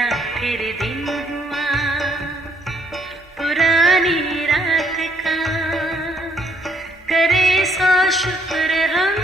नया फिर दिन हुआ पुरानी रात का, करे सौ शुक्र हम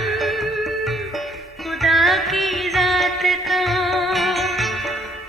खुदा की जात का,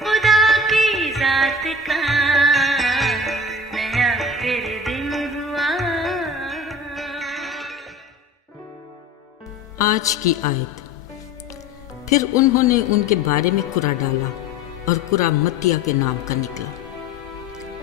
खुदा की जात का, नया फिर दिन हुआ। आज की आयत। फिर उन्होंने उनके बारे में कुरा डाला और कुरा मत्तिया के नाम का निकला,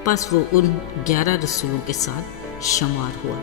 बस वो उन 11 रसूलों के साथ शुमार हुआ।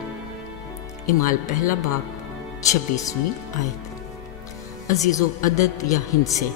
इमाल पहला बाब 26वीं आयत। अजीज़ो, अदद या हिंसे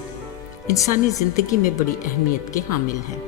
इंसानी ज़िंदगी में बड़ी अहमियत के हामिल हैं।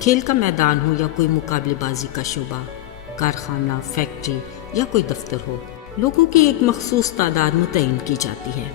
खेल का मैदान हो या कोई मुकाबलेबाजी का शोबा, कारखाना, फैक्ट्री या कोई दफ्तर हो, लोगों की एक मखसूस तादाद मुतय्यन की जाती है।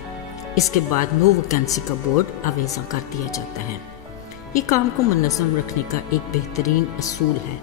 इसके बाद नो वैकेंसी का बोर्ड आवेज़ा कर दिया जाता है। ये काम को मुनज़्ज़म रखने का एक बेहतरीन असूल है।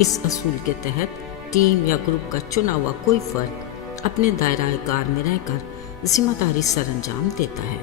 इस असूल के तहत टीम या ग्रुप का चुना हुआ कोई फ़र्द अपने दायरा कार में रहकर जिम्मेदारी सरअंजाम देता है।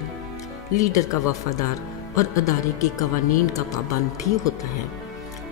लीडर का वफादार और अदारे के कवानीन का पाबंद भी होता है।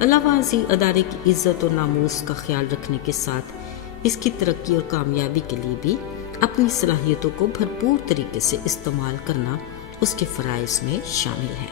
अलावा अज़ीज़, अदारे की इज़्ज़त और नामूस का ख्याल रखने के साथ इसकी तरक्की और कामयाबी के लिए भी अपनी सलाहियतों को भरपूर तरीके से इस्तेमाल करना उसके फ़राइज़ में शामिल है।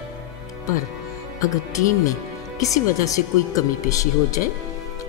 पर अगर टीम में किसी वजह से कोई कमी पेशी हो जाए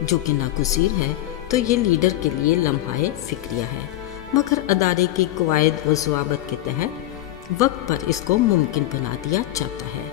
जो कि नागुज़ीर है, तो ये लीडर के लिए लम्हाए फ़िक्रिया है, मगर अदारे के कवायद व ज़वाबित के तहत वक्त पर इसको मुमकिन बना दिया जाता है।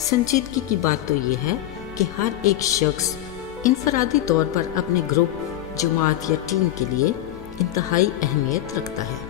संजीदगी की बात तो ये है कि हर एक शख्स इनफरादी तौर पर अपने ग्रुप, जमात या टीम के लिए इंतहाई अहमियत रखता है।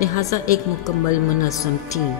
लिहाजा एक मुकम्मल मुनज़्ज़म टीम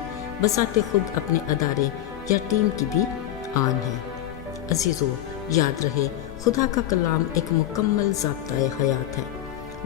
बसाते खुद अपने अदारे या टीम की भी आन है। अजीज़ों, याद रहे, खुदा का कलाम एक मुकम्मल ज़ाब्ता-ए हयात है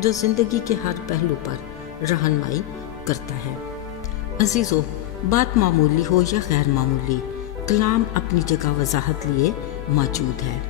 जो ज़िंदगी के हर पहलू पर रहनुमाई करता है। अजीज़ों, बात मामूली हो या गैर मामूली, कलाम अपनी जगह वजाहत लिए मौजूद है।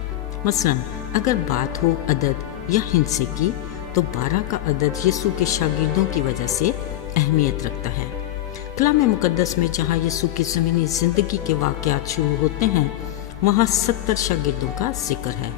मसलन अगर बात हो अदद या हिंसे की, तो 12 का अदद यीशु के शागिर्दों की वजह से अहमियत रखता है। कलाम मुकद्दस में जहाँ यीशु की ज़मीनी ज़िंदगी के वाक़यात शुरू होते हैं, वहाँ 70 शागिर्दों का जिक्र है,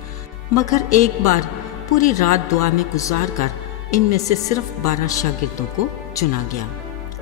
मगर एक बार पूरी रात दुआ में गुजार कर इनमें से सिर्फ 12 शागिर्दों को चुना गया।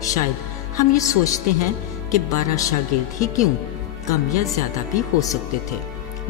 शायद हम ये सोचते हैं कि 12 शागिर्द ही क्यों, कम या ज़्यादा भी हो सकते थे,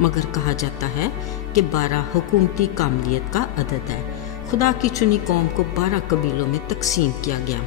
मगर कहा जाता है कि 12 हुकूमती कामलियत का अदद है। खुदा की चुनी कौम को 12 कबीलों में तकसीम किया गया।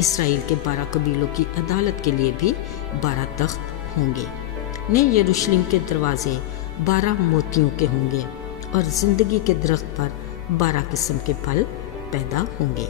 इसराइल के 12 कबीलों की अदालत के लिए भी 12 तख्त होंगे। नए यरूशलेम के दरवाजे 12 मोतियों के होंगे और ज़िंदगी के दरख्त पर 12 किस्म के फल पैदा होंगे।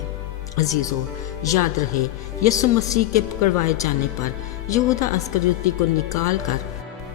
अजीज़ों, याद रहे, यीशु मसीह के पकड़वाए जाने पर यहूदा अस्करियोती को निकाल कर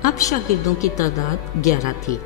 अब शागिर्दों की तादाद 11 थी।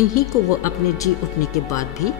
इन्हीं को वो अपने जी उठने के बाद भी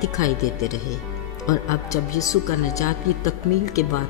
दिखाई देते रहे, और अब जब यीशु का नजात की तकमील के बाद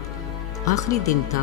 आखिरी दिन था,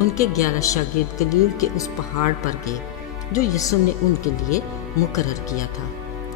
उनके 11 शागिर्द गलील के उस पहाड़ पर गए जो यीशु ने उनके लिए मुकर्रर किया था।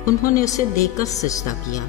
उन्होंने उसे देखकर सजदा किया।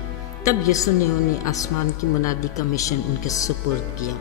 तब यीशु ने उन्हें आसमान की मुनादी का मिशन उनके सुपुर्द किया।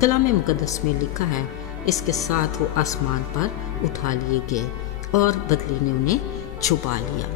कलाम मुकद्दस में लिखा है, इसके साथ वो आसमान पर उठा लिए गए और बदली ने उन्हें छुपा लिया।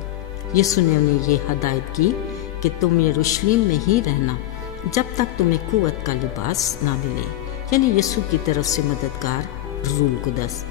यीशु ने उन्हें ये हदायत की कि तुम यरूशलेम में ही रहना जब तक तुम्हें कुव्वत का लिबास ना मिले, यानी यीशु की तरफ से मददगार रूल कुदस।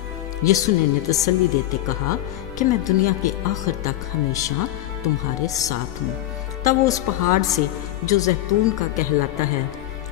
यीशु ने उन्हें तसल्ली देते कहा कि मैं दुनिया के आखिर तक हमेशा तुम्हारे साथ हूँ। तब वो उस पहाड़ से जो जैतून का कहलाता है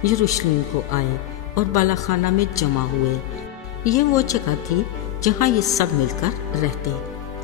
यरूशलेम को आए और बालाखाना में जमा हुए। ये वो जगह थी जहाँ ये सब मिलकर रहते,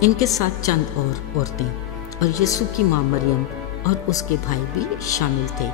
इनके साथ चंद और औरतें और यीशु की माँ मरियम और उसके भाई भी शामिल थे।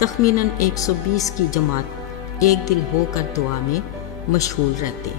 तखमीनन 120 की जमात एक दिल होकर दुआ में मशगूल रहते।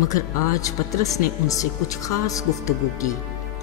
मगर आज पतरस ने उनसे कुछ खास गुफ्तगू की।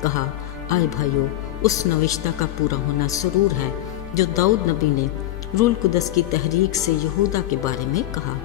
कहा, आए भाइयों, उस नविश्ता का पूरा होना ज़रूर है जो दाऊद नबी ने रूल कुदस की तहरीक से यहूदा के बारे में कहा।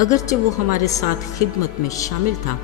अगरचे वो हमारे साथ खिदमत में शामिल था,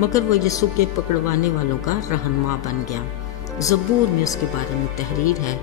मगर वो यीशु के पकड़वाने वालों का रहनुमा बन गया। ज़बूर में उसके बारे में तहरीर है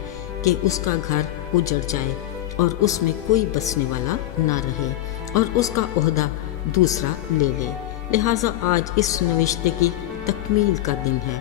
कि उसका घर उजड़ जाए और उसमें कोई बसने वाला ना रहे और उसका ओहदा दूसरा ले ले। लिहाजा आज इस नविश्ते की तकमील का दिन है।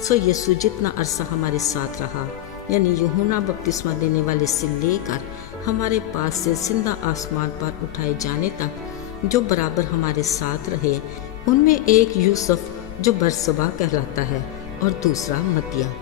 सो यीशु जितना अरसा हमारे साथ रहा, यानी यूहन्ना बपतिस्मा देने वाले से लेकर हमारे पास से जिंदा आसमान पर उठाए जाने तक जो बराबर हमारे साथ रहे, उनमें एक यूसुफ जो बरसबा कहलाता है और दूसरा मत्तिया।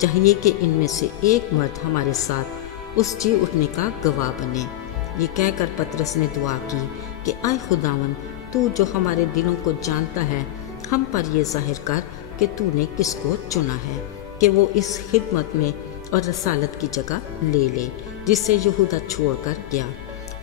चाहिए कि इनमें से एक मर्द हमारे साथ उस जी उठने का गवाह बने। ये कहकर पतरस ने दुआ की कि आए खुदावन, तू जो हमारे दिलों को जानता है, हम पर ये जाहिर कर कि तूने किसको चुना है कि वो इस खिदमत में और रसालत की जगह ले ले जिसे यहूदा छोड़कर गया।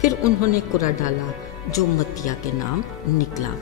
फिर उन्होंने कुरा डाला जो मत्तिया के नाम निकला।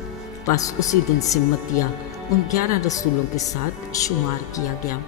बस उसी दिन से मत्तिया उन 11 रसूलों के साथ शुमार किया गया।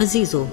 अजीजों,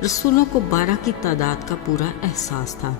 रसूलों को 12 की तादाद का पूरा एहसास था,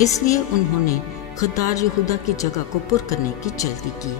इसलिए उन्होंने गद्दार यहूदा की जगह को पुर करने की जल्दी की।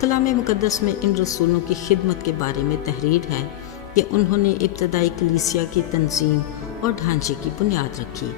कलाम मुकद्दस में इन रसूलों की खिदमत के बारे में तहरीर है कि उन्होंने इब्तदाई कलीसिया की तंजीम और ढांचे की बुनियाद रखी,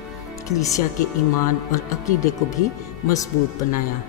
कलीसिया के ईमान और अकीदे को भी मजबूत बनाया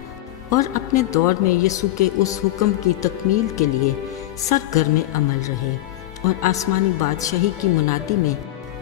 और अपने दौर में यीशु के उस हुक्म की तकमील के लिए सरगर्म अमल रहे और आसमानी बादशाही की मुनादी में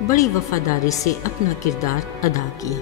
बड़ी वफादारी से अपना किरदार अदा किया।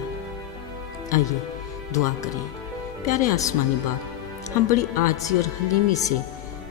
आइए दुआ करें। प्यारे आसमानी बाप, हम बड़ी आजी और हलीमी से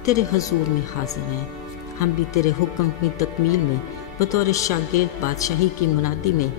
तेरे हजूर में हाजिर हैं। हम भी तेरे हुक्म की तकमील में बतौर शागिर्द बादशाही की मुनादी में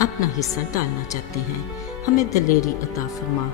अपना हिस्सा डालना चाहते हैं। हमें दिलेरी अता फरमा।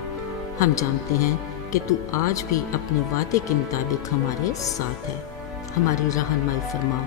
हम जानते हैं कि तू आज भी अपने वादे के मुताबिक हमारे साथ है। हमारी रहनुमाई फरमा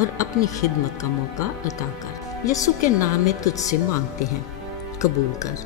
और अपनी खिदमत का मौका अता कर। यीशु के नाम में तुझसे मांगते हैं, कबूल कर।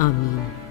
आमीन।